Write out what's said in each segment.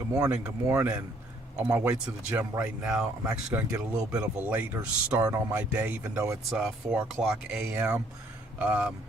Good morning. Good morning. On my way to the gym right now. I'm actually going to get a little bit of a later start on my day, even though it's 4 o'clock a.m. Um,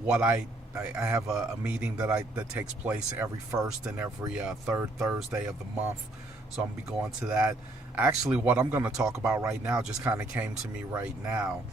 what I have a meeting that takes place every first and every third Thursday of the month, so I'm gonna be going to that. Actually, what I'm going to talk about right now just kind of came to me right now.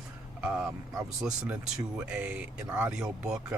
I was listening to an audio book,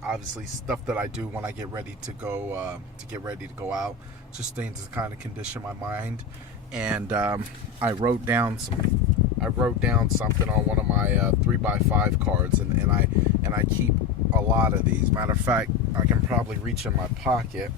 obviously stuff that I do when I get ready to go out, just things to kind of condition my mind. And I wrote down something on one of my 3x5 cards, and I keep a lot of these. Matter of fact, I can probably reach in my pocket.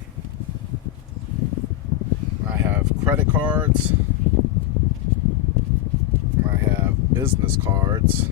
I have credit cards. I have business cards,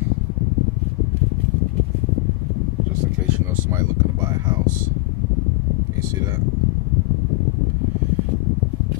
just in case you know somebody looking to buy a house. Can you see that?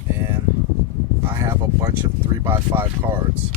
And I have a bunch of 3x5 cards.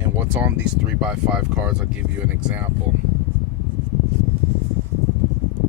And what's on these 3x5 cards, I'll give you an example.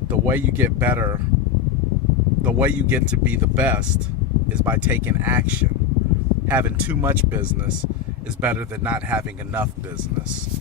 The way you get better, the way you get to be the best is by taking action. Having too much business is better than not having enough business.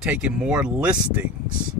Taking more listings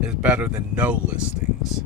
is better than no listings.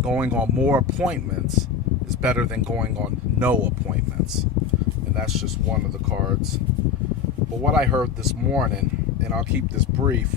Going on more appointments is better than going on no appointments. And that's just one of the cards. But what I heard this morning, and I'll keep this brief,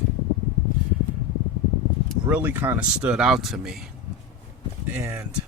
really kind of stood out to me and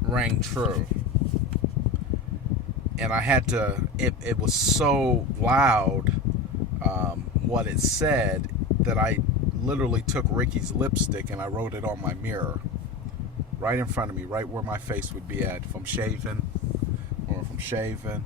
rang true. And I had to, it was so loud, what it said, that I literally took Ricky's lipstick and I wrote it on my mirror, right in front of me, right where my face would be at. If I'm shaving, or if I'm shaving,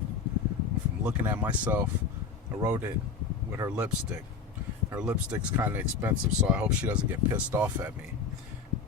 if I'm looking at myself, I wrote it with her lipstick. Her lipstick's kind of expensive, so I hope she doesn't get pissed off at me.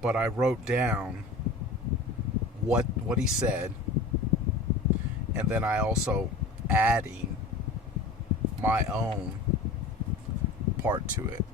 But I wrote down what he said, and then I also adding my own part to it.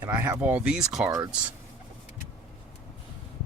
And I have all these cards,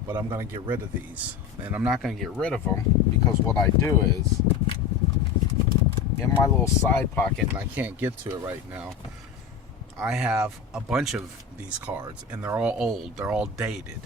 but I'm going to get rid of these. And I'm not going to get rid of them because what I do is, in my little side pocket, and I can't get to it right now, I have a bunch of these cards, and they're all old, they're all dated,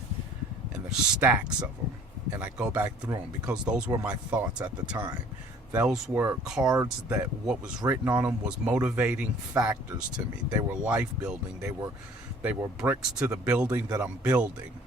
and there's stacks of them. And I go back through them because those were my thoughts at the time. Those were cards that what was written on them was motivating factors to me. They were life building. They were bricks to the building that I'm building.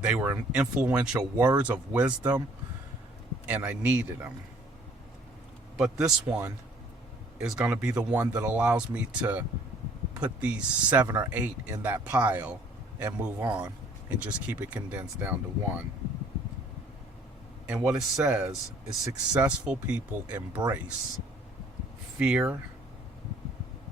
They were influential words of wisdom, and I needed them. But this one is going to be the one that allows me to put these 7 or 8 in that pile and move on and just keep it condensed down to one. And what it says is successful people embrace fear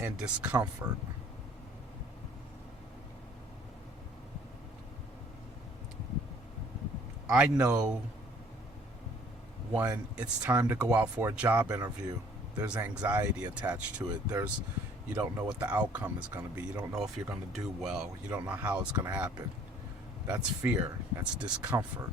and discomfort. I know when it's time to go out for a job interview, there's anxiety attached to it. You don't know what the outcome is going to be. You don't know if you're going to do well. You don't know how it's going to happen. That's fear. That's discomfort.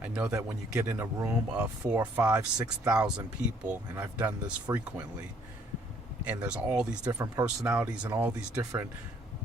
I know that when you get in a room of 4, 5, 6,000 people, and I've done this frequently, and there's all these different personalities and all these different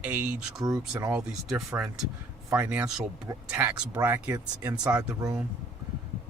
age groups and all these different financial tax brackets inside the room,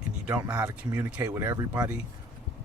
and you don't know how to communicate with everybody,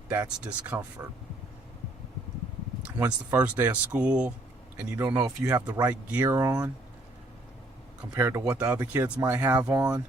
that's discomfort. When it's the first day of school and you don't know if you have the right gear on compared to what the other kids might have on,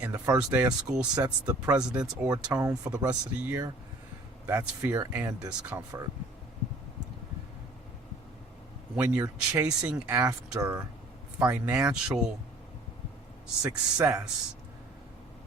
and the first day of school sets the precedence or tone for the rest of the year, that's fear and discomfort. When you're chasing after financial success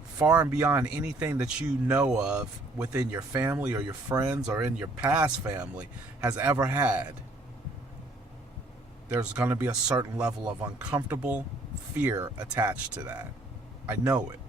far and beyond anything that you know of within your family or your friends or in your past family has ever had, there's going to be a certain level of uncomfortable fear attached to that. I know it.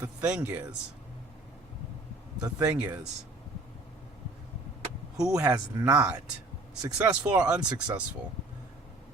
The thing is, who has not, successful or unsuccessful,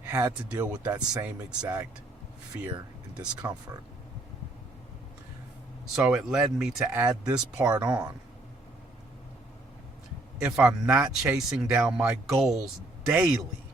had to deal with that same exact fear and discomfort. So it led me to add this part on. If I'm not chasing down my goals daily,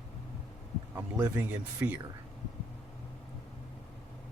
I'm living in fear.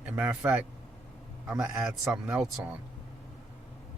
And matter of fact, I'm going to add something else on.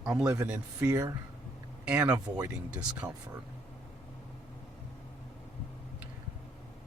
I'm living in fear and avoiding discomfort.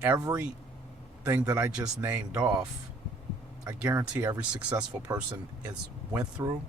Everything that I just named off, I guarantee every successful person is went through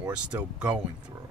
or is still going through.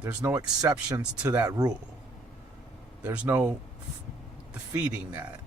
There's no exceptions to that rule. There's no defeating that.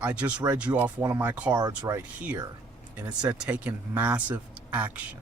I just read you off one of my cards right here, and it said taking massive action.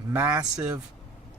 Massive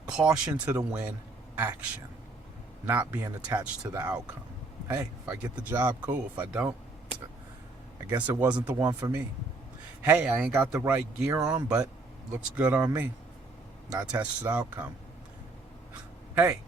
caution to the wind action. Not being attached to the outcome. Hey, if I get the job, cool. If I don't, I guess it wasn't the one for me. Hey, I ain't got the right gear on, but looks good on me. Not attached to the outcome. Hey,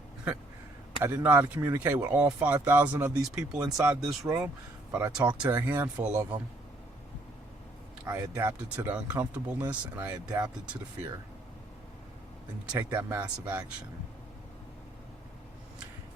I didn't know how to communicate with all 5,000 of these people inside this room, but I talked to a handful of them. I adapted to the uncomfortableness and I adapted to the fear. Then you take that massive action.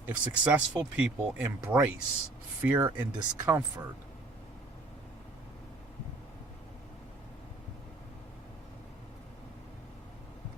If successful people embrace fear and discomfort,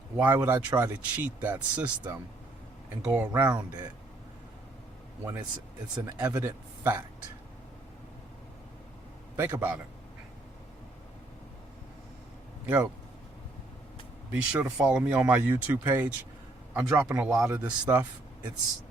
why would I try to cheat that system and go around it when it's an evident fact? Think about it. Yo, be sure to follow me on my YouTube page. I'm dropping a lot of this stuff. It's,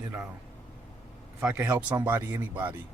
if I can help somebody, anybody.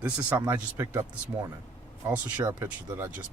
This is something I just picked up this morning. I'll also share a picture that I just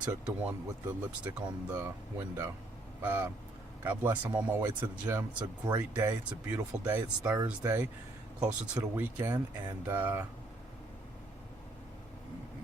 took, the one with the lipstick on the window. God bless, I'm on my way to the gym. It's a great day. It's a beautiful day. It's Thursday, closer to the weekend, and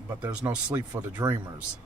but there's no sleep for the dreamers.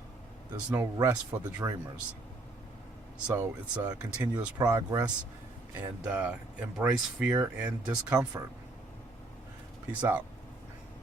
There's no rest for the dreamers. So it's a continuous progress, and embrace fear and discomfort. Peace out.